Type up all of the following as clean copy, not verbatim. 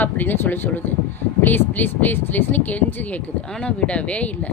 அப்படின்னு சொல்லுது. Please please please ப்ளீஸ்னு கெஞ்சி கேட்குது. ஆனால் விடவே இல்லை.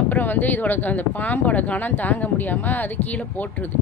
அப்புறம் வந்து இதோட அந்த பாம்போட கனம் தாங்க முடியாமல் அது கீழே போட்டுருது.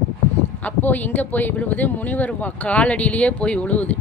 அப்போது எங்கே போய் விழுவுது? முனிவர் காலடியிலேயே போய் விழுவுது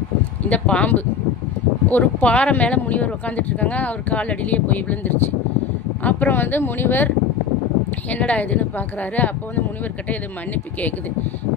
இந்த பாம்பு. ஒரு பாறை மேலே முனிவர் உட்காந்துட்டு இருக்காங்க, அவர் காலடியிலேயே போய் விழுந்துருச்சு. அப்புறம் வந்து முனிவர் என்னடா இதுன்னு பார்க்குறாரு. அப்போ வந்து முனிவர்கிட்ட இது மன்னிப்பு கேட்குது.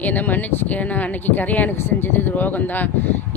என்னை மன்னிச்சுக்க, நான் அன்னைக்கு கரையானுக்கு செஞ்சது துரோகம்தான்,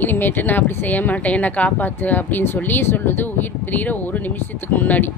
இனிமேட்டு நான் அப்படி செய்ய மாட்டேன், என்னை காப்பாற்று அப்படின்னு சொல்லுது. உயிர் பிரிகிற ஒரு நிமிஷத்துக்கு முன்னாடி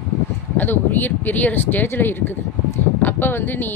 அது உயிர் பிரியிற ஸ்டேஜில் இருக்குது. அப்போ வந்து நீ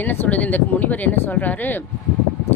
என்ன சொல்லுது, இந்த முனிவர் என்ன சொல்கிறாரு,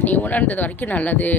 நீ உணர்ந்தது வரைக்கும் நல்லது,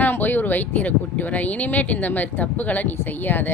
நான் போய் ஒரு வைத்தியரை கூப்பிட்டு வரேன், இனிமேட்டு இந்த மாதிரி தப்புகளை நீ செய்யாத,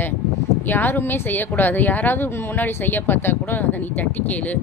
யாருமே செய்யக்கூடாது, யாராவது முன்னாடி செய்ய பார்த்தா கூட அதை நீ தட்டி கேளு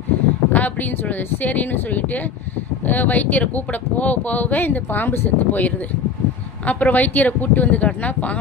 அப்படின்னு சொல்லுது. சரின்னு சொல்லிட்டு வைத்தியரை கூப்பிட போகவே இந்த பாம்பு செத்து போயிடுது. அப்புறம் வைத்தியரை கூப்பிட்டு வந்து காட்டினா பாம்பு